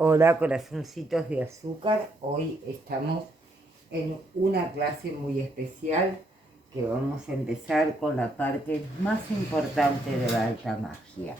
Hola, corazoncitos de azúcar. Hoy estamos en una clase muy especial que vamos a empezar con la parte más importante de la alta magia.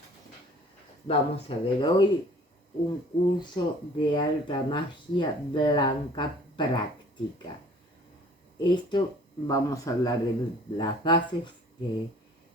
Vamos a ver hoy un curso de alta magia blanca práctica. Esto vamos a hablar de las bases de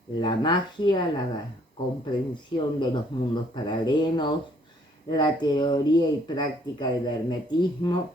la magia, la comprensión de los mundos paralelos, la teoría y práctica del hermetismo,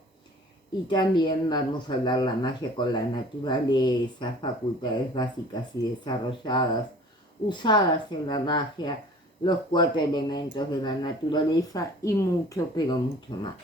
y también vamos a hablar la magia con la naturaleza, facultades básicas y desarrolladas, usadas en la magia, los 4 elementos de la naturaleza y mucho, pero mucho más.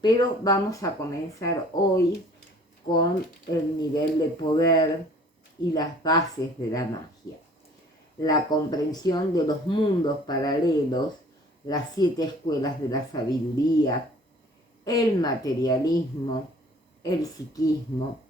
Pero vamos a comenzar hoy con el nivel de poder y las bases de la magia. La comprensión de los mundos paralelos, las 7 escuelas de la sabiduría, el materialismo, el psiquismo,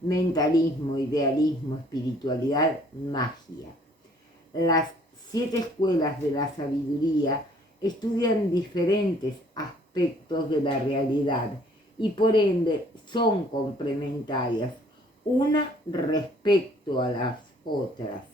mentalismo, idealismo, espiritualidad, magia. Las 7 escuelas de la sabiduría estudian diferentes aspectos de la realidad y por ende son complementarias una respecto a las otras.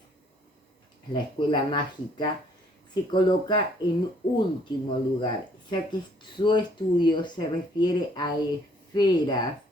La escuela mágica se coloca en último lugar, ya que su estudio se refiere a esferas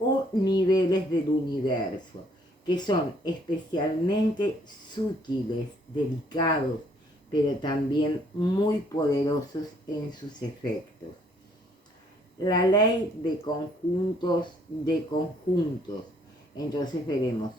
o niveles del universo, que son especialmente sutiles, delicados, pero también muy poderosos en sus efectos. La ley de conjuntos de conjuntos. Entonces veremos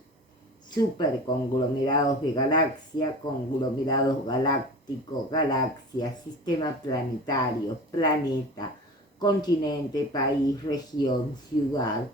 superconglomerados de galaxia, conglomerados galácticos, galaxia, sistema planetario, planeta, continente, país, región, ciudad,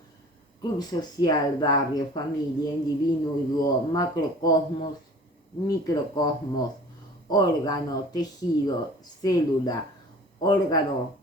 club social, barrio, familia, individuo, macrocosmos, microcosmos, órgano, tejido, célula, órgano,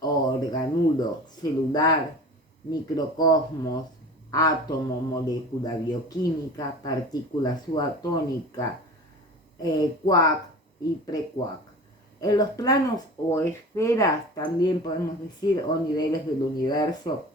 organulo, celular, microcosmos, átomo, molécula bioquímica, partícula subatónica, quark y prequark. En los planos o esferas, también podemos decir, o niveles del universo,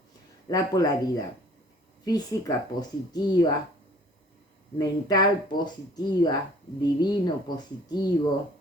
la polaridad física positiva, mental positiva, divino positivo,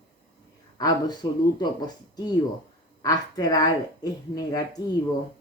absoluto positivo, astral es negativo,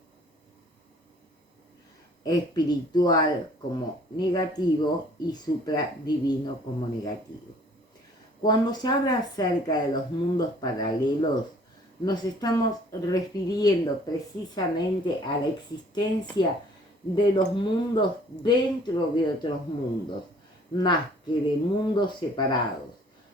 espiritual como negativo y supradivino como negativo. Cuando se habla acerca de los mundos paralelos, nos estamos refiriendo precisamente a la existencia de los mundos dentro de otros mundos, más que de mundos separados.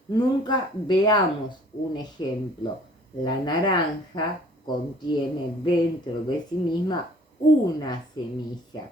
Nunca veamos un ejemplo. La naranja contiene dentro de sí misma una semilla.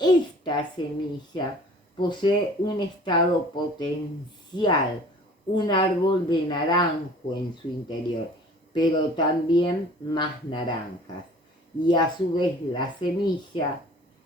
Esta semilla posee un estado potencial, un árbol de naranjo en su interior, pero también más naranjas. Y a su vez la semilla,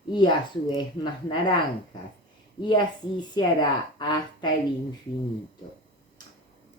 y a su vez más naranjas. Y así se hará hasta el infinito.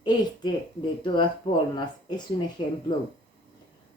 Este, de todas formas, es un ejemplo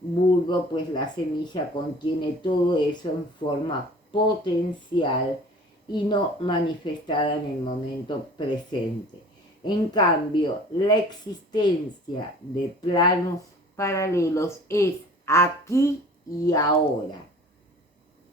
burdo, pues la semilla contiene todo eso en forma potencial y no manifestada en el momento presente. En cambio, la existencia de planos paralelos es aquí y ahora.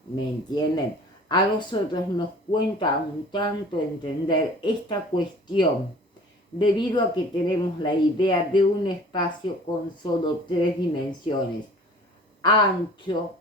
¿Me entienden? A nosotros nos cuesta un tanto entender esta cuestión, debido a que tenemos la idea de un espacio con solo 3 dimensiones: ancho,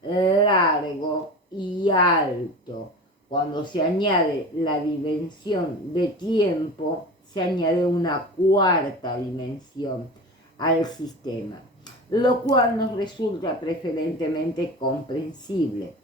largo y alto. Cuando se añade la dimensión de tiempo, se añade una 4ª dimensión al sistema, lo cual nos resulta preferentemente comprensible: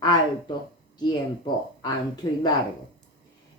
alto, tiempo, ancho y largo.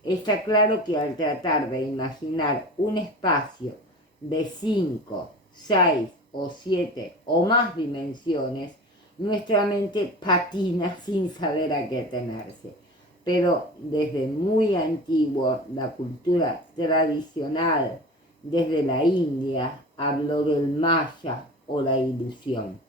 Está claro que al tratar de imaginar un espacio de 5, 6 o 7 o más dimensiones, nuestra mente patina sin saber a qué atenerse. Pero desde muy antiguo, la cultura tradicional, desde la India, habló del maya o la ilusión.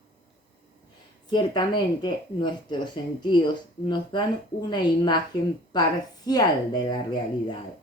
Ciertamente, nuestros sentidos nos dan una imagen parcial de la realidad,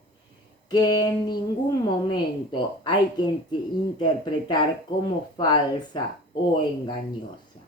que en ningún momento hay que interpretar como falsa o engañosa.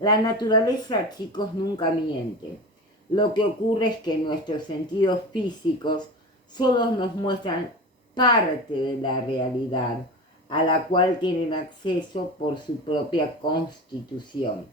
La naturaleza, chicos, nunca miente. Lo que ocurre es que nuestros sentidos físicos solo nos muestran parte de la realidad, a la cual tienen acceso por su propia constitución.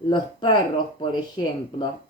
Los perros, por ejemplo,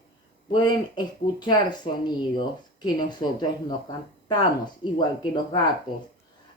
pueden escuchar sonidos que nosotros no captamos, igual que los gatos,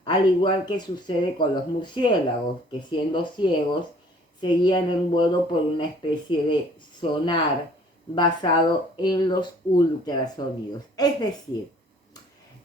al igual que sucede con los murciélagos, que siendo ciegos, se guían en vuelo por una especie de sonar basado en los ultrasonidos. Es decir,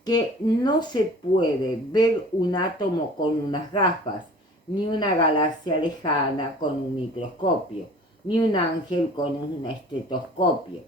que no se puede ver un átomo con unas gafas, ni una galaxia lejana con un microscopio, ni un ángel con un estetoscopio.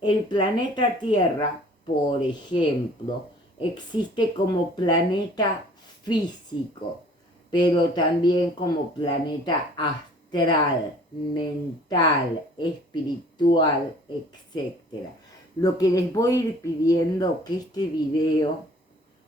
El planeta Tierra, por ejemplo, existe como planeta físico, pero también como planeta astral, mental, espiritual, etc. Lo que les voy a ir pidiendo que este video,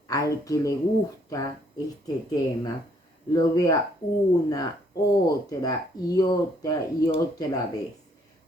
al que le gusta este tema, lo vea una, otra y otra vez.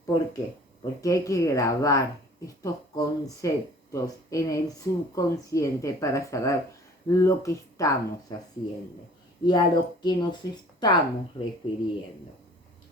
¿Por qué? Porque hay que grabar estos conceptos en el subconsciente para saber lo que estamos haciendo y a lo que nos estamos refiriendo.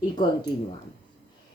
Y continuamos.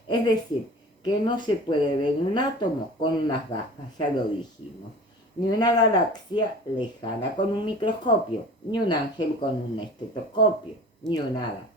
Es decir, que no se puede ver un átomo con unas gafas, ya lo dijimos, ni una galaxia lejana con un microscopio, ni un ángel con un estetoscopio, ni un nada.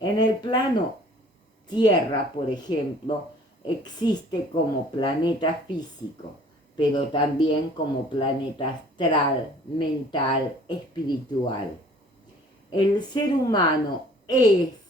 En el plano Tierra, por ejemplo, existe como planeta físico, pero también como planeta astral, mental, espiritual. El ser humano es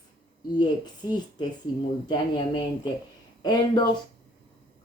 y existe simultáneamente en los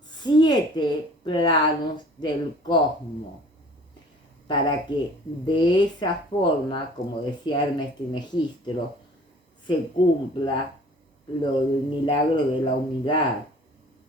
7 planos del cosmos, para que de esa forma, como decía Hermes Trismegisto, se cumpla lo del milagro de la humildad,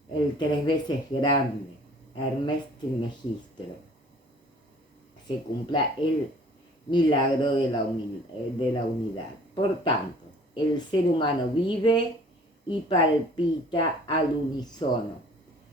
el 3 veces grande, Hermes Trismegisto, se cumpla el milagro de la unidad. Por tanto, el ser humano vive y palpita al unísono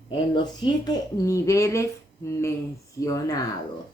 en los 7 niveles mencionados.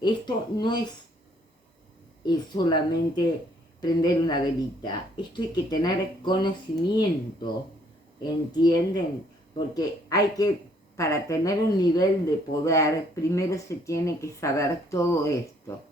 Esto no es solamente prender una velita, esto hay que tener conocimiento, ¿entienden? Porque para tener un nivel de poder, primero se tiene que saber todo esto.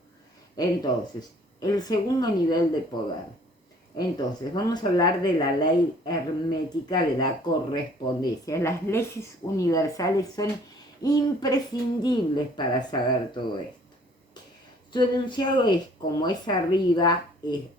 Entonces, el segundo nivel de poder. Entonces, vamos a hablar de la ley hermética de la correspondencia. Las leyes universales son imprescindibles para saber todo esto. Su enunciado es: como es arriba,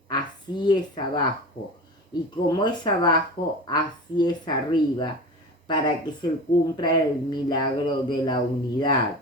así es abajo, y como es abajo, así es arriba, para que se cumpla el milagro de la unidad.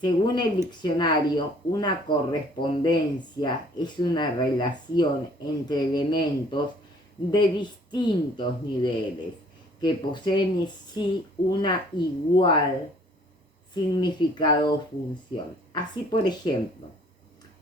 Según el diccionario, una correspondencia es una relación entre elementos de distintos niveles que poseen en sí una igual significado o función. Así, por ejemplo,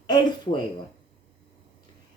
el fuego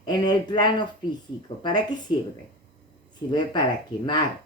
en el plano físico, ¿para qué sirve? Sirve para quemar,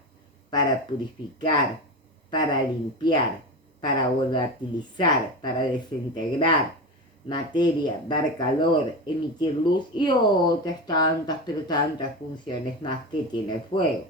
para purificar, para limpiar, para volatilizar, para desintegrar materia, dar calor, emitir luz y otras tantas, pero tantas funciones más que tiene el fuego.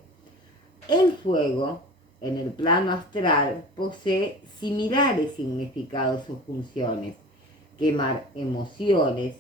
El fuego, en el plano astral, posee similares significados o funciones: quemar emociones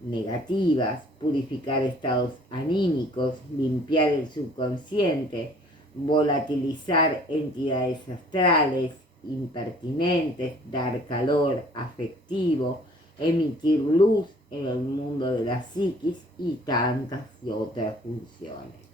negativas, purificar estados anímicos, limpiar el subconsciente, volatilizar entidades astrales impertinentes, dar calor afectivo, emitir luz en el mundo de la psiquis y tantas otras funciones.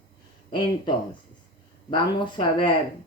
Entonces, vamos a ver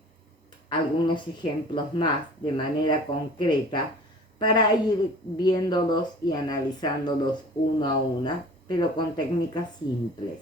algunos ejemplos más de manera concreta para ir viéndolos y analizándolos uno a uno, pero con técnicas simples.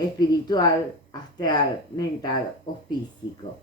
espiritual, astral, mental o físico.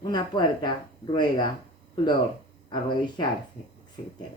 Una puerta, rueda, flor, arrodillarse, etc.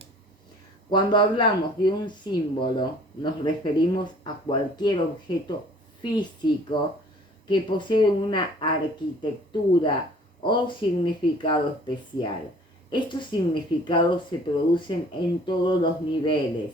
Cuando hablamos de un símbolo, nos referimos a cualquier objeto físico que posee una arquitectura o significado especial. Estos significados se producen en todos los niveles: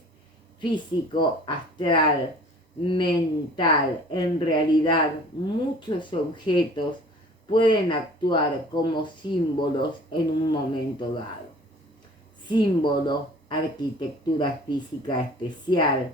físico, astral, mental. En realidad, muchos objetos pueden actuar como símbolos en un momento dado. Símbolo, arquitectura física especial,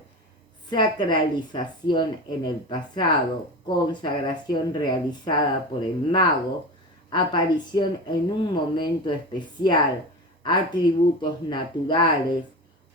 sacralización en el pasado, consagración realizada por el mago, aparición en un momento especial, atributos naturales.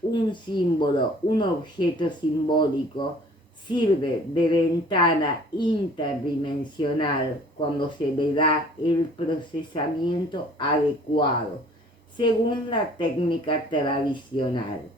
Un símbolo, un objeto simbólico, sirve de ventana interdimensional cuando se le da el procesamiento adecuado, según la técnica tradicional.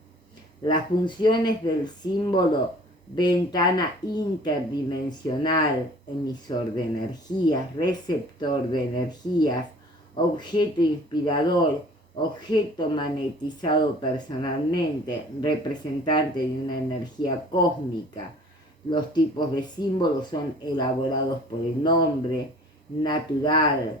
Las funciones del símbolo: ventana interdimensional, emisor de energías, receptor de energías, objeto inspirador, objeto magnetizado personalmente, representante de una energía cósmica. Los tipos de símbolos son elaborados por el hombre, natural,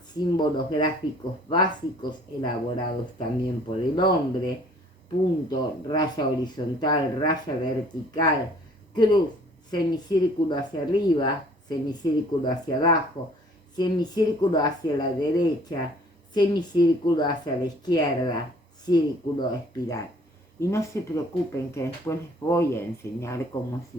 símbolos gráficos básicos elaborados también por el hombre, punto, raya horizontal, raya vertical, cruz, semicírculo hacia arriba, semicírculo hacia abajo, semicírculo hacia la derecha, semicírculo hacia la izquierda, círculo, espiral. Y no se preocupen que después les voy a enseñar cómo se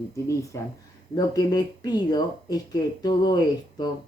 utilizan. Lo que les pido es que todo esto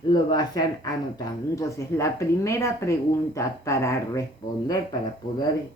lo vayan anotando. Entonces, la primera pregunta para responder, para poder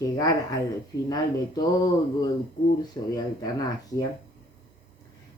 llegar al final de todo el curso de alta magia,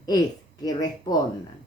es que respondan.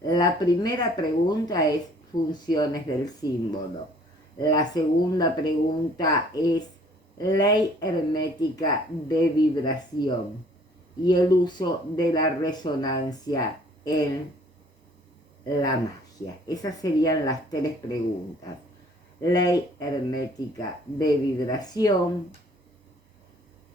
La primera pregunta es funciones del símbolo. La segunda pregunta es ley hermética de vibración y el uso de la resonancia en la magia. Esas serían las tres preguntas. Ley hermética de vibración,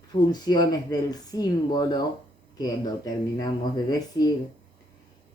funciones del símbolo, que lo terminamos de decir,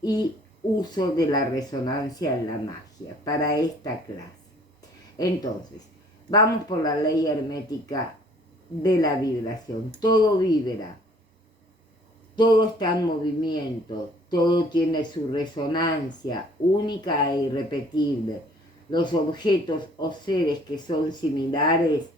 y uso de la resonancia en la magia para esta clase. Entonces, vamos por la ley hermética de la vibración. Todo vibra, todo está en movimiento, todo tiene su resonancia única e irrepetible. Los objetos o seres que son similares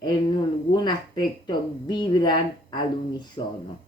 en algún aspecto vibran al unísono.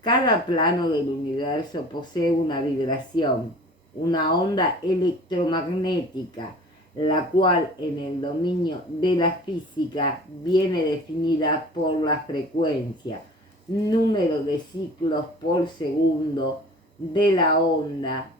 Cada plano del universo posee una vibración, una onda electromagnética, la cual en el dominio de la física viene definida por la frecuencia, número de ciclos por segundo de la onda,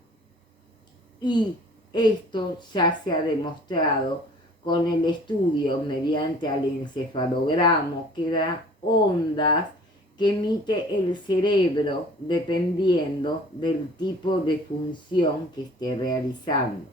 y esto ya se ha demostrado con el estudio mediante el encefalograma que da ondas que emite el cerebro dependiendo del tipo de función que esté realizando.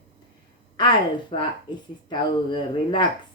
Alfa es estado de relax,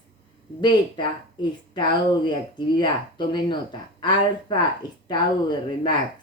beta estado de actividad. Tomen nota: alfa estado de relax,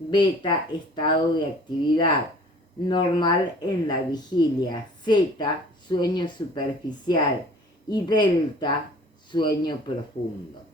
beta estado de actividad normal en la vigilia, zeta sueño superficial y delta sueño profundo.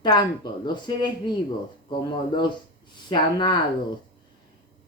Tanto los seres vivos como los llamados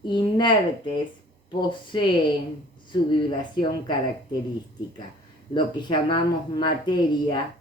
inertes poseen su vibración característica. Lo que llamamos materia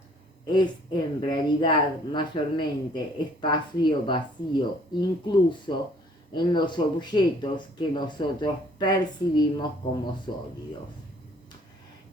es en realidad mayormente espacio vacío, incluso en los objetos que nosotros percibimos como sólidos.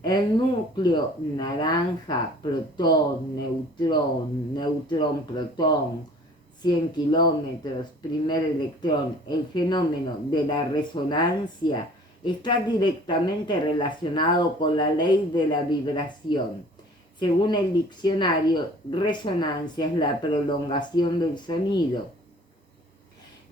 El núcleo naranja, protón, neutrón, protón, 100 kilómetros, primer electrón, el fenómeno de la resonancia está directamente relacionado con la ley de la vibración. Según el diccionario, resonancia es la prolongación del sonido,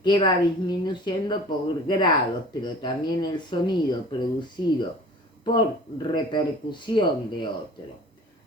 que va disminuyendo por grados, pero también el sonido producido por repercusión de otro.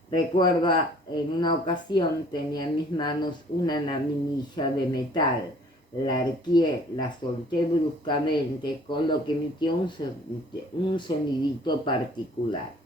Recuerda, en una ocasión tenía en mis manos una laminilla de metal. La arqueé, la solté bruscamente, con lo que emitió un sonidito particular.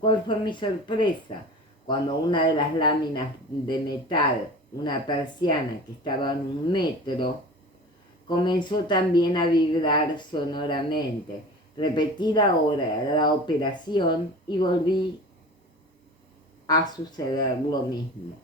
¿Cuál fue mi sorpresa? Cuando una de las láminas de metal, una persiana que estaba en 1 metro, comenzó también a vibrar sonoramente. Repetí ahora la operación y volví a suceder lo mismo,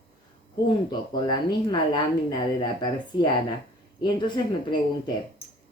junto con la misma lámina de la persiana, y entonces me pregunté,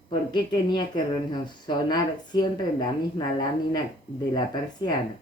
¿por qué tenía que resonar siempre la misma lámina de la persiana?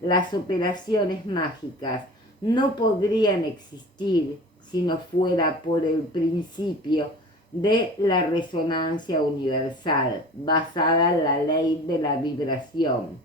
Las operaciones mágicas no podrían existir si no fuera por el principio de la resonancia universal, basada en la ley de la vibración.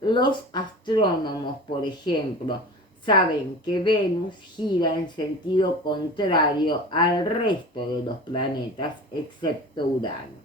Los astrónomos, por ejemplo, saben que Venus gira en sentido contrario al resto de los planetas, excepto Urano,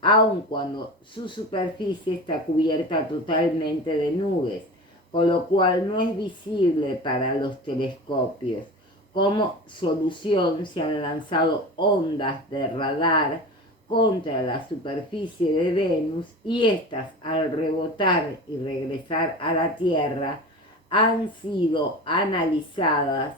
aun cuando su superficie está cubierta totalmente de nubes, con lo cual no es visible para los telescopios. Como solución se han lanzado ondas de radar contra la superficie de Venus y estas, al rebotar y regresar a la Tierra, han sido analizadas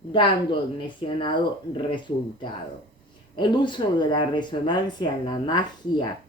dando el mencionado resultado. El uso de la resonancia en la magia: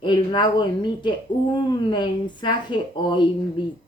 el mago emite un mensaje o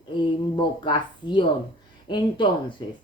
invocación, entonces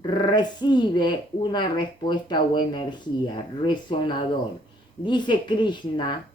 recibe una respuesta o energía, resonador. Dice Krishna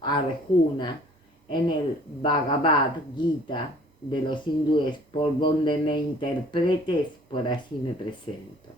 a Arjuna en el Bhagavad Gita de los hindúes: por donde me interpretes, por allí me presento.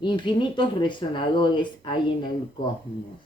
Infinitos resonadores hay en el cosmos,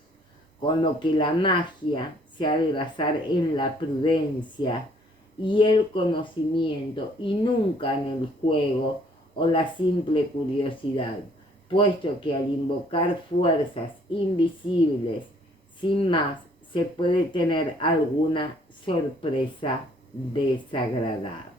con lo que la magia se ha de basar en la prudencia y el conocimiento, y nunca en el juego o la simple curiosidad, puesto que al invocar fuerzas invisibles, sin más, se puede tener alguna sorpresa desagradable.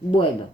Bueno,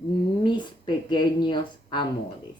mis pequeños amores,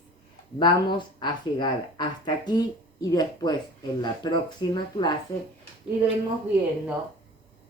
vamos a llegar hasta aquí y después en la próxima clase iremos viendo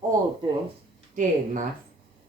otros temas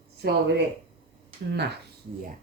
sobre magia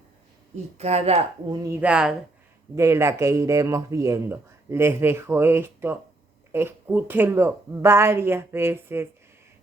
y cada unidad de la que iremos viendo. Les dejo esto, escúchenlo varias veces,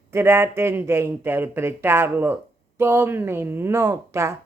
traten de interpretarlo, tomen nota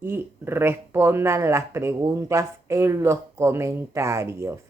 y respondan las preguntas en los comentarios.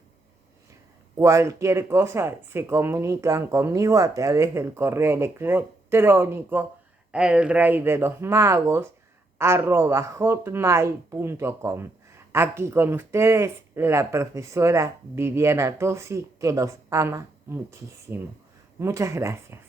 Cualquier cosa se comunican conmigo a través del correo electrónico elreydelosmagos@hotmail.com. Aquí con ustedes la profesora Viviana Tosi, que los ama muchísimo. Muchas gracias.